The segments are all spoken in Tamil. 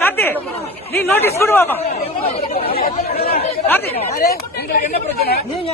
கார்த்தி நீ நோட்டீஸ் கொடு பாப்பா. கார்த்தி என்ன பிரச்சனை? நீங்க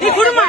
நீ குடுமா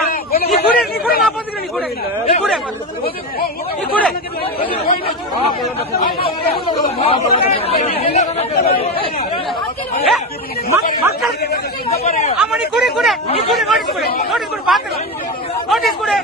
நீ குடு நீ குடு நான் பாத்துக்கிறேன். நீ குடு நீ குடு நீ குடு மக்கள். ஆமா நீ குடு குடு நீ குடு நோட்டீஸ் குடு நோட்டீஸ் குடு பாத்துக்கலாம். நோட்டீஸ் குடு.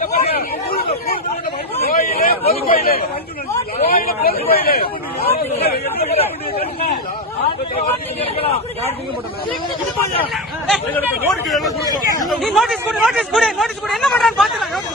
நீ நோட்டீஸ் குடு நோட்டீஸ் குடு நோட்டீஸ் குடு என்ன பண்றான்னு பாத்துக்கலாம்.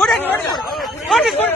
குடு நீ நோட்டீஸ் குடு நோட்டீஸ் குடு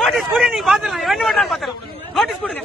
நோட்டீஸ் குடு நீ பாத்துக்கலாம். என்ன பண்றான்னு பாத்துக்கலாம். நோட்டீஸ் குடுங்க.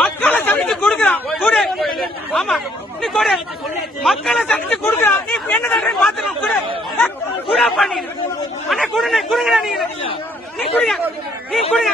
மக்களை சந்திச்சு கொடுக்குறான் குடு. ஆமா நீ குடு மக்களை சந்திச்சு கொடுக்குறான். நீ என்ன தரேன்னு பாத்துக்கலாம். குடு குடா பண்ணி அண்ணா குடுங்க குடுங்கடா. நீங்க நீ குடுங்க நீ குடுங்க.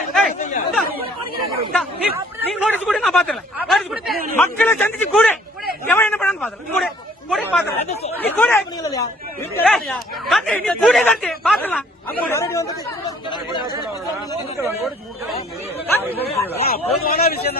நீ நோட்டீஸ் குடு நான் பாத்துக்கலாம். நோட்டீஸ் குடு மக்களை சந்திச்சு குடு. எவன் என்ன பண்ணான்னு பாத்துக்கலாம். குடு குடு பாத்துக்கலாம். நீ குடு கத்தி நீ குடு கத்தி பாத்துக்கலாம். பொதுவான விஷயம்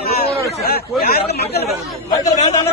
மக்கள் மக்கள் வேண்டாம்.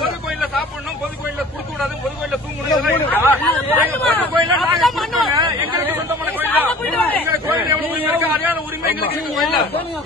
பொது கோயில சாப்பிடணும், பொது கோயில குடுக்க கூடாது, பொது கோயில தூங்கணும். பொது கோயில எங்களுக்கு சொந்தமான கோயில் எங்க கோயில் எவ்வளவு உரிமை இருக்கு, அடையாள உரிமை எங்களுக்கு இருக்கு. கோயில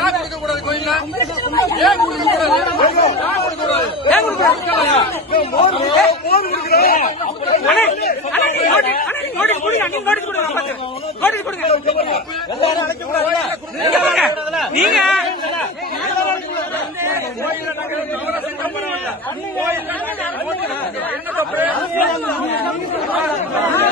ஏன் கொடுக்க கூடாது? கோயில ஏன் கொடுக்க கூடாது? ஏன் கொடுக்க நீங்க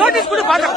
நோட்டீஸ் கொடு பாருங்க.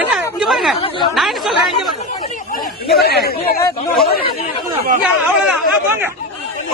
என்ன இங்க பாருங்க நான் என்ன சொல்றேன். அவ்வளவுதான் போங்க.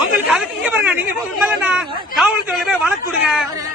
உங்களுக்கு அதுக்கு இங்க பாருங்க. நீங்க காவல்துறையில போய் வழக்கு கொடுங்க,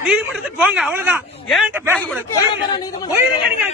நீதிமன்றத்துக்கு போங்க. அவ்வளவுதான். ஏன்ட்ட பேசக்கூடாது. போயிருங்க. நீங்க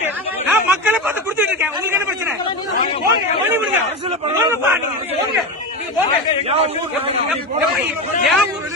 நான் மக்களை பார்த்து கொடுத்துட்டு இருக்கேன். உங்களுக்கு என்ன பிரச்சனை? வழி விடுங்க.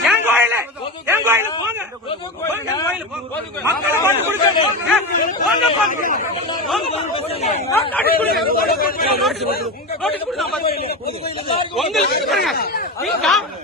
என் கோயில என் கோயில போங்க. மக்களை பார்த்து கொடுக்க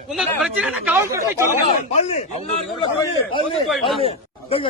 உங்களுக்கு பிரச்சனை காவல்துறை சொல்லுங்க.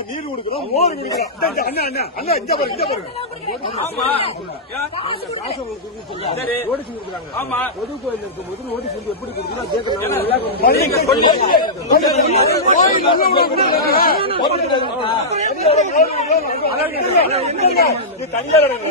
நீர் கொடுக்கிறோம், மோர் கொடுக்கிறோம். அண்ணா அண்ணா அண்ணா இங்க பாருங்க இங்க பாருங்க. பொது கோயில் இருக்கும்போது நோட்டீஸ் வந்து எப்படி கொடுக்கணும் தனியார் இடம்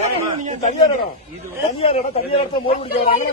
தனியார் இடம் தனியார் இடம் தனியார் இடத்த மோர் குடிக்க வராங்க.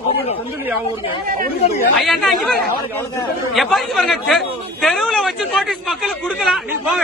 தெருவுல வச்சு நோட்டீஸ் மக்களுக்கு கொடுக்கலாம். நீ போங்க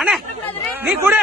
அண்ணே நீ கூட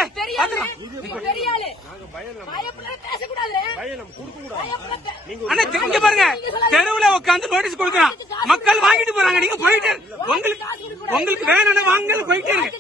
அண்ணா இங்க பாருங்க. தெருவுல உட்காந்து நோட்டீஸ் கொடுக்கலாம். மக்கள் வாங்கிட்டு போறாங்க. நீங்க போயிட்டு உங்களுக்கு வேணும் வாங்க போயிட்டே இருக்கு.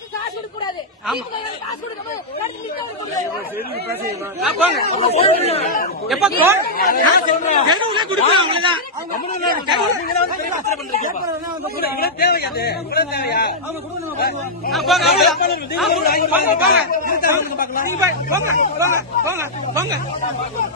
தெருவுல கொடுக்கலாம். அவ்வளவுதான்.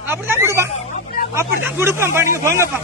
அப்படிதான் கொடுப்பான். அப்படிதான் கொடுப்பான். நீங்க போங்கப்பா.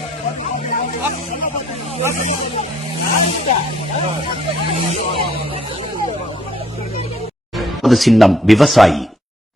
சின்னம் விவசாயி.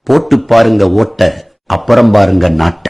போட்டு பாருங்க ஓட்ட, அப்புறம் பாருங்க நாட்டை.